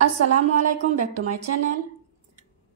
আসসালামু আলাইকুম, back to my channel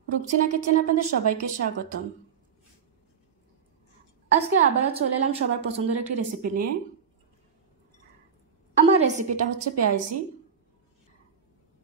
Rupchina কিচেনে আপনাদের সবাইকে স্বাগতম। আজকে আবারও চলে এলাম সবার পছন্দের একটি রেসিপি নিয়ে। আমার রেসিপিটা হচ্ছে পেঁয়াজি।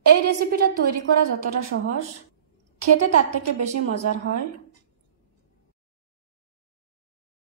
এই রেসিপিটা তৈরি করা যতটা সহজ, খেতে তার থেকে বেশি মজার হয়।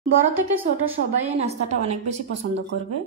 বড় থেকে ছোট সবাই এই নাস্তাটা অনেক বেশি পছন্দ করবে।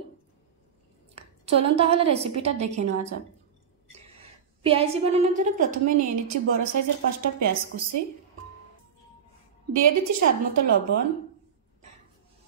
চলুন তাহলে রেসিপিটা দেখে নেওয়া যাক। পেঁয়াজি বানানোর জন্য প্রথমে নিয়ে নিচ্ছি বড় সাইজের 5টা পেঁয়াজ কুচি, দিয়ে দিচ্ছি স্বাদ মতো লবণ,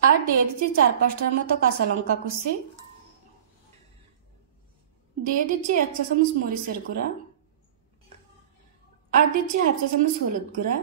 আর দিয়ে দিচ্ছি 4-5টার মতো কাঁচা লঙ্কা কুচি, দিয়ে দিচ্ছি 1 চা চামচ মরিচের গুঁড়া, আর দিচ্ছি 1/2 চা চামচ হলুদ গুঁড়া,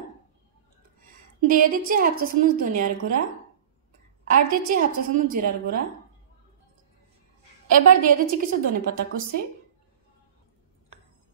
দিয়ে দিচ্ছি 1/2 চা চামচ ধনিয়ার গুঁড়া, আর দিচ্ছি 1/2 চা চামচ জিরার গুঁড়া। এবার দিয়ে দিচ্ছি কিছু ধনেপাতা কুচি।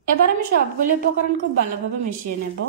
এবার আমি সবগুলো উপকরণ খুব ভালোভাবে মিশিয়ে নেব।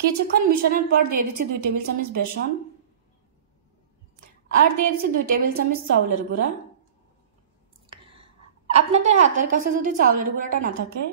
কিছুক্ষণ মিশানোর পর দিয়ে দিচ্ছি 2 টেবিল চামচ বেসন, আর দিয়ে দিচ্ছি 2 টেবিল চামচ চাউলের গুঁড়া। আপনাদের হাতের কাছে যদি চাউলের গুঁড়াটা না থাকে,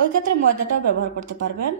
ওই ক্ষেত্রে ময়দাটাও ব্যবহার করতে পারবেন।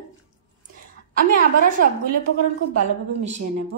আমি আবারও সবগুলো উপকরণ খুব ভালোভাবে মিশিয়ে নেব।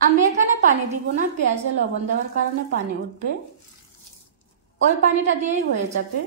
আমি এখানে পানি দিব না, পেঁয়াজে লবণ দেওয়ার কারণে পানি উঠবে, ওই পানিটা দিয়েই হয়ে যাবে।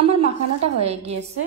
আমার মাখানাটা হয়ে গিয়েছে।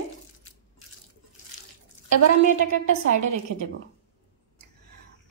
এবার আমি এটাকে একটা সাইডে রেখে দেব।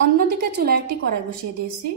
অন্যদিকে চুলায় একটি কড়াই বসিয়ে দিয়েছি,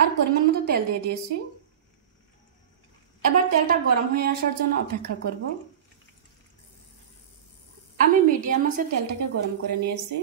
আর পরিমাণ মতো তেল দিয়ে দিয়েছি। এবার তেলটা গরম হয়ে আসার জন্য অপেক্ষা করব। আমি মিডিয়াম আঁচে তেলটাকে গরম করে নিয়েছি।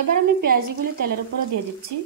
এবার আমি পেঁয়াজিগুলি তেলের উপরে দিয়ে দিচ্ছি।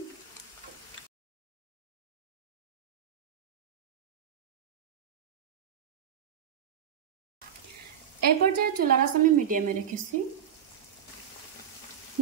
এই পর্যায়ে চুলার আঁচ আমি মিডিয়ামে রেখেছি।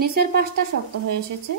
নিচের পাশটা শক্ত হয়ে এসেছে।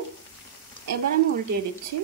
এবার আমি উল্টিয়ে দিচ্ছি।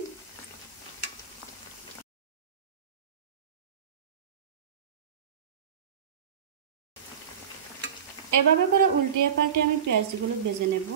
এভাবে করে উল্টিয়ে পাল্টে আমি পেঁয়াজগুলো ভেজে নেব।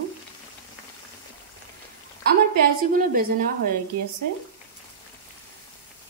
আমার পেঁয়াজগুলো ভেজে নেওয়া হয়ে গিয়েছে।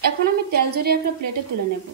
এখন আমি তেল ঝরিয়ে একটা প্লেটে তুলে নেব।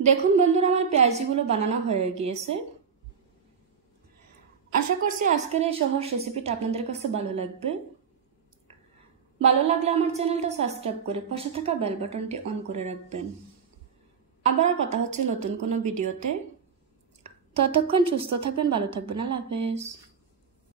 দেখুন বন্ধুরা, আমার পেঁয়াজিগুলো বানানো হয়ে গিয়েছে। আশা করছি আজকের এই সহজ রেসিপিটা আপনাদের কাছে ভালো লাগবে। ভালো লাগলে আমার চ্যানেলটা সাবস্ক্রাইব করে পাশে থাকা বেল বাটনটি অন করে রাখবেন। আবারও কথা হচ্ছে নতুন কোনো ভিডিওতে। ততক্ষণ সুস্থ থাকবেন, ভালো থাকবেন। আল্লাহ হাফেজ।